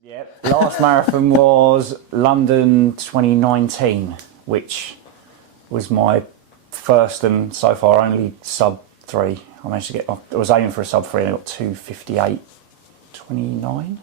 Yeah, last marathon was London 2019, which was my first and so far only sub 3. I managed to get, I was aiming for a sub 3 and I got 2:58.29.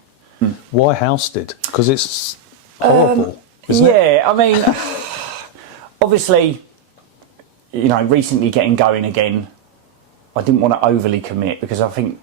Why Halstead? Because it's horrible, isn't it? Yeah, I mean, obviously, you know, recently getting going again, I didn't want to overly commit because I think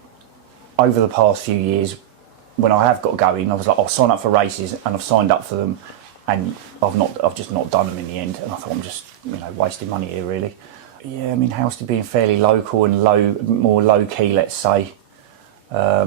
over the past few years, when I have got going, I was like, I'll sign up for races, and I've signed up for them, and I've just not done them in the end, and I thought I'm just, you know, wasting money here really. Yeah, I mean, Halstead being fairly local and more low key, let's say. I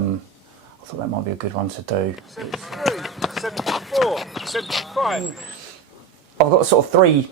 thought that might be a good one to do. 73, 74, 75. I've got sort of 3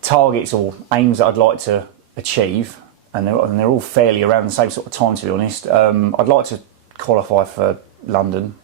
targets or aims that I'd like to achieve, and they're all fairly around the same sort of time, to be honest. I'd like to qualify for London,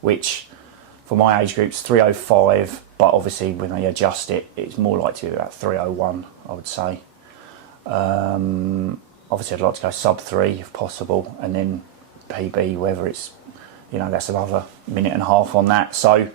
which for my age group is 3:05, but obviously when they adjust it, it's more likely to be about 3:01, I would say. Obviously I'd like to go sub 3 if possible, and then PB, whether it's, you know, that's another minute and a half on that. So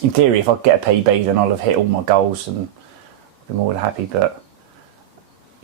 in theory, if I get a PB, then I'll have hit all my goals and I'll be more than happy. But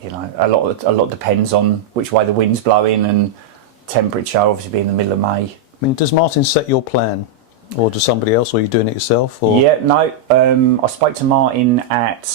you know, a lot depends on which way the wind's blowing and temperature. Obviously, being in the middle of May. I mean, does Martin set your plan, or does somebody else, or are you doing it yourself? Or? Yeah, no. I spoke to Martin at,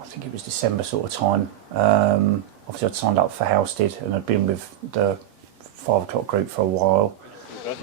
I think it was December sort of time. Obviously, I'd signed up for Halstead and I'd been with the 5 o'clock group for a while.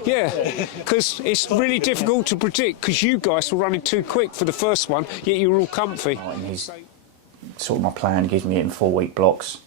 Yeah, because it's really difficult to predict because you guys were running too quick for the first one, yet you were all comfy. Martin, he's sort of my plan, gives me it in 4-week blocks,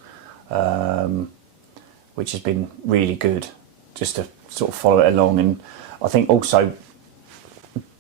which has been really good, just to sort of follow it along. And I think also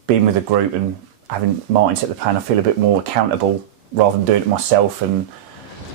being with a group and having Martin set the plan, I feel a bit more accountable rather than doing it myself. And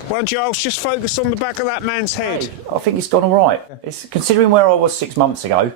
well, Giles, just focus on the back of that man's head. I think it's gone all right. It's, considering where I was 6 months ago,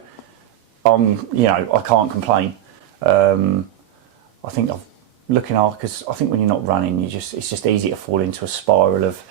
you know, I can't complain. I think I've looking after, because I think when you're not running, it's just easy to fall into a spiral of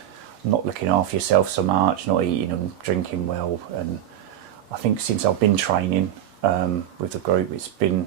not looking after yourself so much, not eating and drinking well. And I think since I've been training with the group, it's been,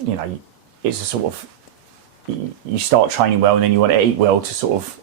you know, it's a sort of, you start training well and then you want to eat well to sort of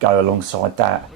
go alongside that.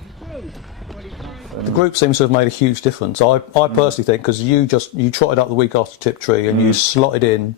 The group seems to have made a huge difference. I personally think, because you trotted up the week after Tiptree and you slotted in,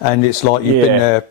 and it's like you've been there.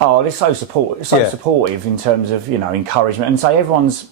Oh, they're so supportive in terms of, you know, encouragement, and say everyone's,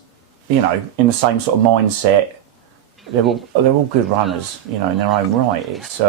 you know, in the same sort of mindset. They're all good runners, you know, in their own right. It's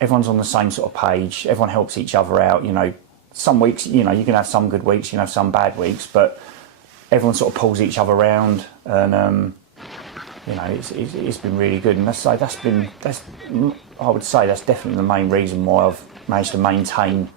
everyone's on the same sort of page. Everyone helps each other out. You know, some weeks, you know, you can have some good weeks, you can have some bad weeks, but everyone sort of pulls each other around, and you know, it's been really good. And I would say that's definitely the main reason why I've managed to maintain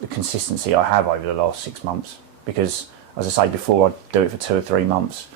the consistency I have over the last 6 months. Because, as I say before, I'd do it for 2 or 3 months,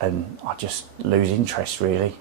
and I just lose interest really.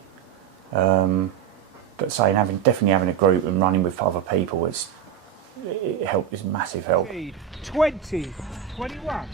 But saying definitely having a group and running with other people, it's massive help. 20, 21,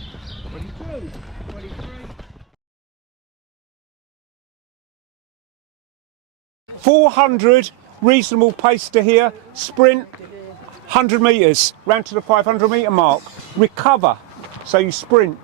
22, 23. 400, reasonable pace to here. Sprint, 100 metres, round to the 500 metre mark. Recover, so you sprint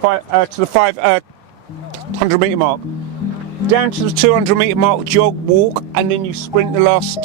to the 500 metre mark. Down to the 200 metre mark, jog, walk, and then you sprint the last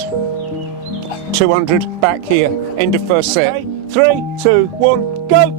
200 back here. End of first set. Okay. 3, 2, 1, go!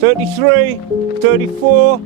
33, 34.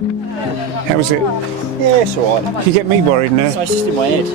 How was it? Yeah, it's all right. You get me worried now. It's just in my head.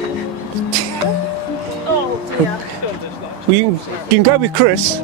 Oh dear. Well, you can go with Chris.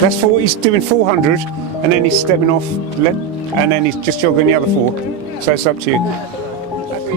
That's he's doing 400, and then he's stepping off, and then he's just jogging the other 4. So it's up to you.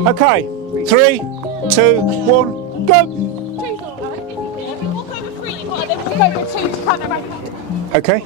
Okay, 3, 2, 1, go! Okay.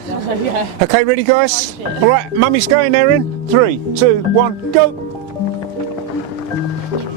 Okay, ready, guys? All right, Mummy's going, Erin. 3, 2, 1, go!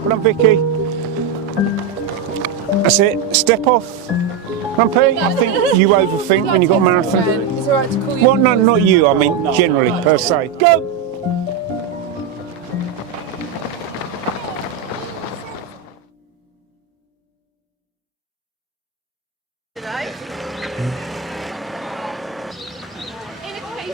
Well done, Vicky. That's it. Step off. Rumpy, I think you overthink when you've got a marathon. Is it alright to call you? Well, no, not you. I mean, generally, per se. Go!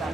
Good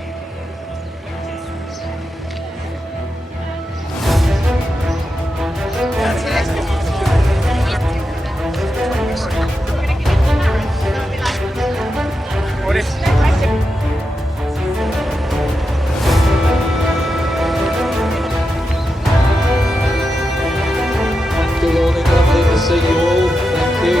morning, lovely to see you all. Thank you.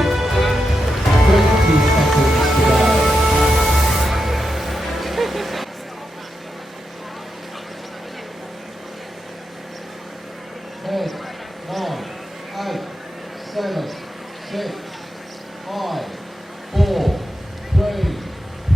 20 seconds to go. 10, 9, 8, 7, 6, 5, 4, 3,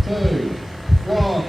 2, 1.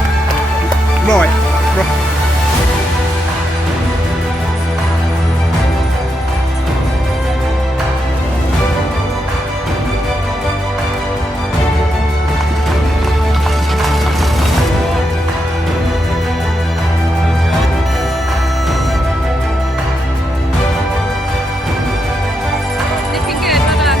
Looking good, well done.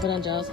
Well done, Giles.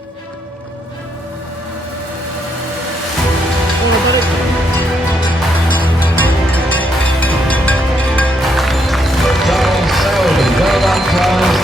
Giles Selby, well done Giles.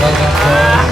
Well done Giles.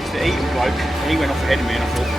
It's the Eton bloke, and he went off ahead of me, and I thought,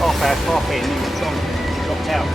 half in, he was gone, dropped out.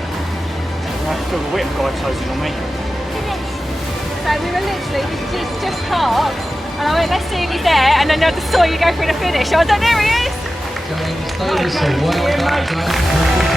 And I feel the whip guy closing on me. So we were literally, we just parked, and I went, let's see if he's there, and then I just saw you go through the finish. I was like, there he is! James Davison, well done James.